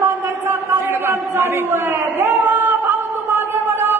बांधायचा कार्यक्रम चालू आहे। देवा भाऊ तू मागे बघा।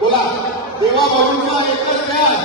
बोला देवा भाऊंचा एकच ध्यान,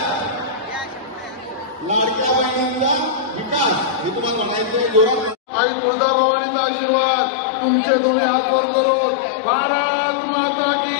लाडक्या बहिणींचा विकास हे तुम्हाला म्हणायचं जोरात। आई तुळजाभवानीचा आशीर्वाद तुमचे दोन्ही हात वर करून भारत माता की,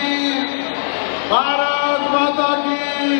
भारत माता की,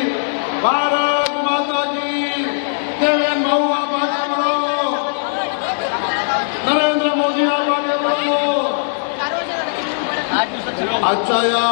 भारत माता की। देवेंद्र भाऊ आप आगे बढ़ो, नरेंद्र मोदी आप आगे बढ़ो। आजच्या या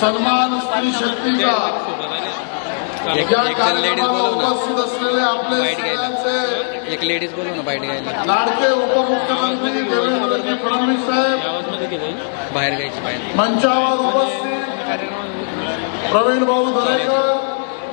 सन्मान स्त्री शक्तीचा या कार्यक्रमाला उपस्थित असलेले आपले सगळ्यांचे एक लेडीज बोलू ना बाईट घ्यायला, लाडके उपमुख्यमंत्री देवेंद्रजी फडणवीस साहेब बाहेर घ्यायची बाहेर मंचावर उपस्थित प्रवीण भाऊ दरेकर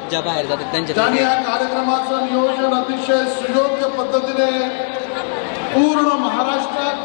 ज्या बाहेर जातात त्यांच्या त्यांनी या कार्यक्रमाचं नियोजन अतिशय सुयोग्य पद्धतीने पूर्ण महाराष्ट्रात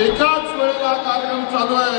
एकाच वेळेला कार्यक्रम चालू आहे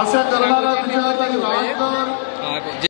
अशा करणारा विजयाताई